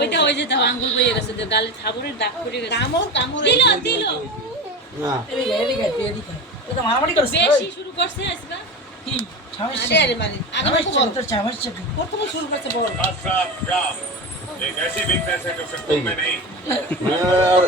ওইটা ওই যে দাও আঙ্গুল বইয়ে গেছে গালে ছাবরের দাগ পড়ে গেছে দিল না এটা মারামারি করছে বেশি শুরু করছে আসবা কি সমস্যা আরে মারি আগে সমস্যা তোর সমস্যা কি প্রথমে শুরু করতে বল एक ऐसी वीकनेस है जो सिर्फ तुम में नहीं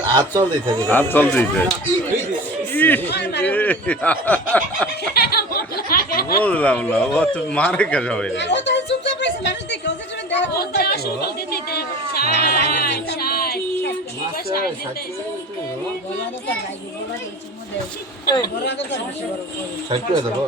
হাত চল দিতে থাকে হাত চলতেছে বুঝলাম না ও তো মারে কে সবাই রে ও তো চুপচাপ রয়েছে মানুষ দেখে ও যে তুমি দেখো ও তো শুরু করে দিতে দিতে সাইকেল দেখো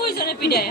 দুইজনে পিড়ে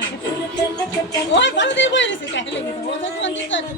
ওই বড় দিয়ে বই রয়েছে কাহিলে ও তো তোমার দিতে না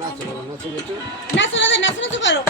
নাচো নাচো একটু নাচো নাচো করো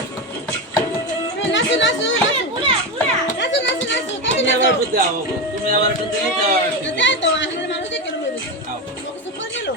নাচো নাচো পুরা পুরা নাচো নাচো নাচো তুমি আবার বুঝতে আও তুমি আবার একটু দিলে তো দেখ তো আসলে মানুষ দেখে রয়ে রয়েছে ও কিছু করে নিল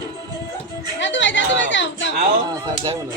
দাদু ভাই যাও আও যাও না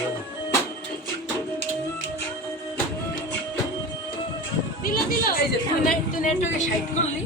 দিল এই যে তুই নেটকে সাইড করলি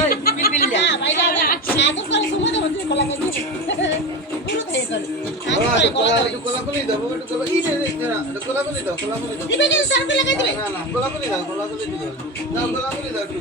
এই বিলবিল না ভাই যাও আগে করে সময় দেব তুই বলা গেছিস পুরো খেয়ে করে আগে করে একটু কোলাকুলি দাও একটু কোলা ই রে না একটু কোলাকুলি দাও দিবে কিন্তু সার্ভে লাগাই দিবে না না কোলাকুলি দাও কোলাকুলি দাও একটু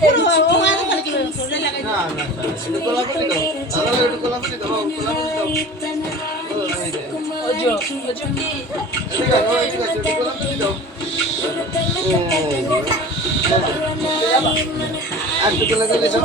পুরো ও আগে করে কি সোজা লাগাই না না একটু কোলাকুলি দাও দাদা একটু কোলাকুলি দাও কোলাকুলি দাও ওজো ওজো কি ঠিক আছে একটু কোলাকুলি দাও আর একটু কোলাকুলি দাও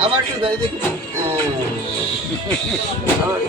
আবার একটু দাই দেখি আবার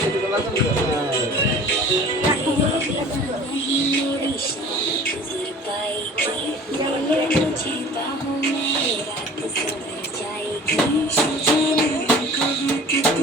একটু কোলাকুলি দাও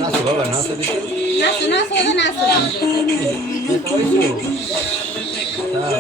নাচো বাবা নাচো দিতে নাচো নাচো নাচো নাচো